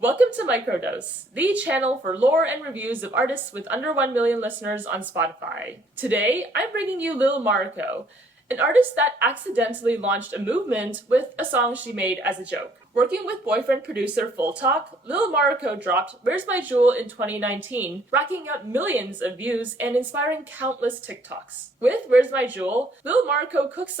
Welcome to Microdose, the channel for lore and reviews of artists with under 1 million listeners on Spotify. Today, I'm bringing you Lil Mariko, an artist that accidentally launched a movement with a song she made as a joke. Working with boyfriend-producer Full Talk, Lil Mariko dropped Where's My Juul in 2019, racking up millions of views and inspiring countless TikToks. With Where's My Juul, Lil Mariko cooks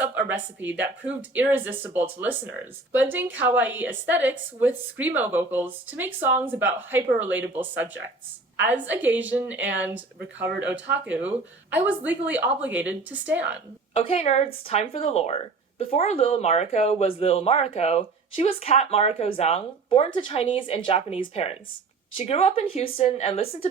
up a recipe that proved irresistible to listeners, blending kawaii aesthetics with screamo vocals to make songs about hyper-relatable subjects. As a Gaijin and recovered otaku, I was legally obligated to stan. Okay nerds, time for the lore. Before Lil Mariko was Lil Mariko, she was Kat Mariko Zhang, born to Chinese and Japanese parents. She grew up in Houston and listened to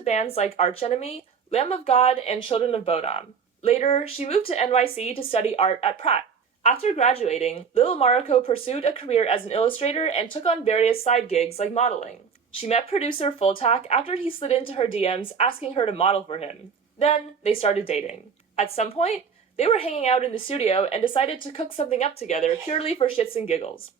bands like Arch Enemy, Lamb of God, and Children of Bodom. Later, she moved to NYC to study art at Pratt. After graduating, Lil Mariko pursued a career as an illustrator and took on various side gigs like modeling. She met producer Full Talk after he slid into her DMs asking her to model for him. Then, they started dating. At some point, they were hanging out in the studio and decided to cook something up together purely for shits and giggles.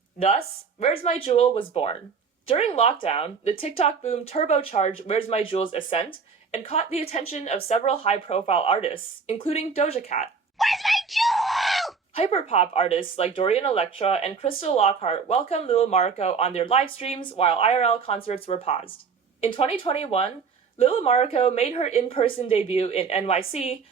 Thus, Where's My Juul was born. During lockdown, the TikTok boom turbocharged Where's My Juul's ascent and caught the attention of several high-profile artists, including Doja Cat. Where's My Juul? Hyperpop artists like Dorian Electra and Crystal Lockhart welcomed Lil Mariko on their live streams while IRL concerts were paused. In 2021, Lil Mariko made her in-person debut in NYC,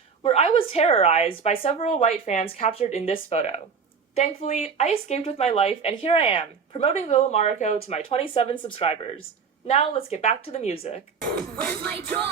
where I was terrorized by several white fans captured in this photo. Thankfully, I escaped with my life, and here I am, promoting Lil Mariko to my 27 subscribers. Now let's get back to the music. Where's my jaw?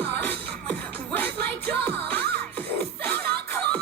Where's my jaw? So not cool.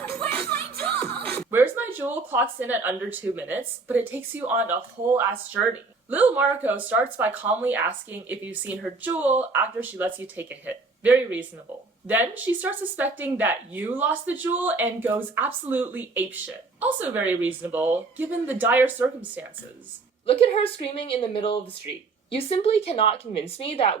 Where's my jaw? Where's My Juul clocks in at under 2 minutes, but it takes you on a whole-ass journey. Lil Mariko starts by calmly asking if you've seen her jewel after she lets you take a hit. Very reasonable. Then she starts suspecting that you lost the jewel and goes absolutely apeshit. Also very reasonable, given the dire circumstances. Look at her screaming in the middle of the street. You simply cannot convince me that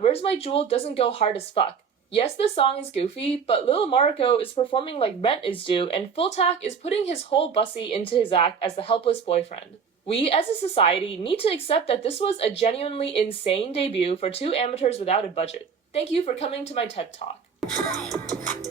Where's My Juul doesn't go hard as fuck. Yes, the song is goofy, but Lil Mariko is performing like rent is due, and Full Talk is putting his whole bussy into his act as the helpless boyfriend. We, as a society, need to accept that this was a genuinely insane debut for two amateurs without a budget. Thank you for coming to my TED Talk. Hi,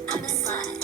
I'm a slut.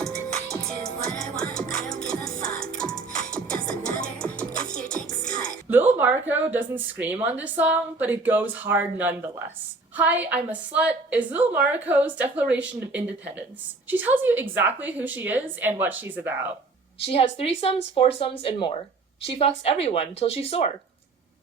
Do what I want, I don't give a fuck. Doesn't matter if your dick's cut. Lil Mariko doesn't scream on this song, but it goes hard nonetheless. Hi, I'm a Slut is Lil Mariko's declaration of independence. She tells you exactly who she is and what she's about. She has threesomes, foursomes, and more. She fucks everyone till she's sore.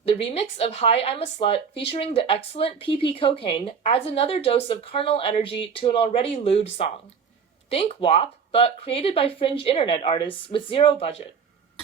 The remix of Hi, I'm a Slut featuring the excellent PP Cocaine adds another dose of carnal energy to an already lewd song. Think WAP, but created by fringe internet artists with zero budget.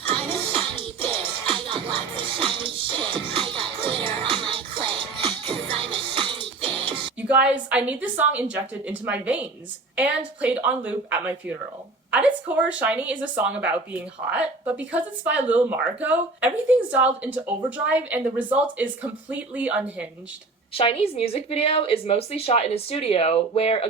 I'm a shiny bitch. I got lots of shiny shit. I got glitter on my clit. 'Cause I'm a shiny bitch. You guys, I need this song injected into my veins and played on loop at my funeral. At its core, Shiny is a song about being hot, but because it's by Lil Mariko, everything's dialed into overdrive and the result is completely unhinged. Shiny's music video is mostly shot in a studio where a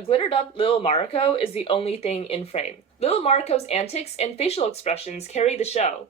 glittered up Lil Mariko is the only thing in frame. Lil Mariko's antics and facial expressions carry the show.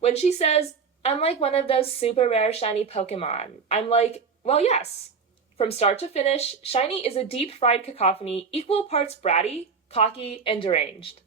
When she says, "I'm like one of those super rare shiny Pokemon," I'm like, well, yes. From start to finish, Shiny is a deep-fried cacophony, equal parts bratty, cocky, and deranged.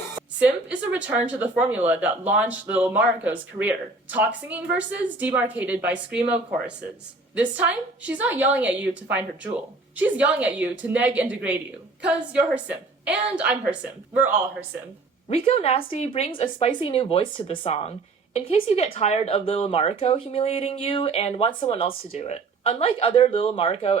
Simp is a return to the formula that launched Lil Mariko's career. Talk singing verses demarcated by screamo choruses. This time, she's not yelling at you to find her jewel. She's yelling at you to neg and degrade you, 'cause you're her simp. And I'm her simp. We're all her simp. Rico Nasty brings a spicy new voice to the song, in case you get tired of Lil Mariko humiliating you and want someone else to do it. Unlike other Lil Mariko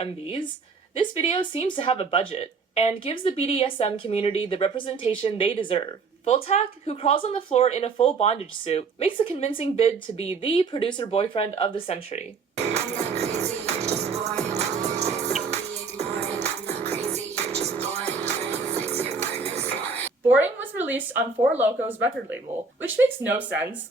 MVs, this video seems to have a budget, and gives the BDSM community the representation they deserve. Full Talk, who crawls on the floor in a full bondage suit, makes a convincing bid to be the producer boyfriend of the century. I'm not crazy, you're just boring. All your lies I'll be ignoring. I'm not crazy, you're just boring. Trying to fix your partner's snoring. Boring was released on Loko's record label, which makes no sense,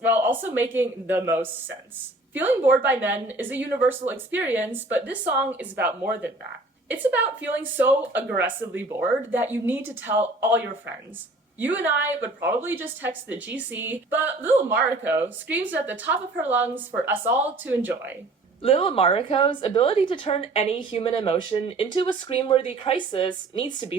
while also making the most sense. Feeling bored by men is a universal experience, but this song is about more than that. It's about feeling so aggressively bored that you need to tell all your friends. You and I would probably just text the GC, but Lil Mariko screams at the top of her lungs for us all to enjoy. Lil Mariko's ability to turn any human emotion into a scream-worthy crisis needs to be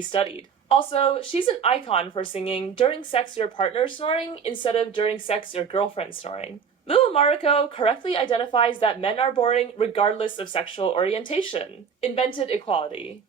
studied. Also, she's an icon for singing during sex your partner snoring instead of during sex your girlfriend snoring. Lil Mariko correctly identifies that men are boring regardless of sexual orientation. Invented equality.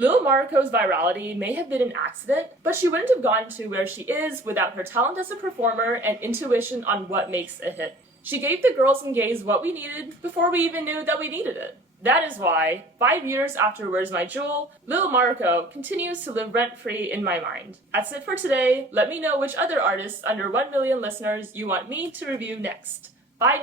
Lil Mariko's virality may have been an accident, but she wouldn't have gotten to where she is without her talent as a performer and intuition on what makes a hit. She gave the girls and gays what we needed before we even knew that we needed it. That is why, 5 years after Where's My Juul, Lil Mariko continues to live rent-free in my mind. That's it for today. Let me know which other artists under 1 million listeners you want me to review next. Bye,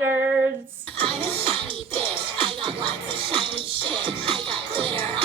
nerds! I'm a shiny bitch. I got lots of shiny shit. I got glitter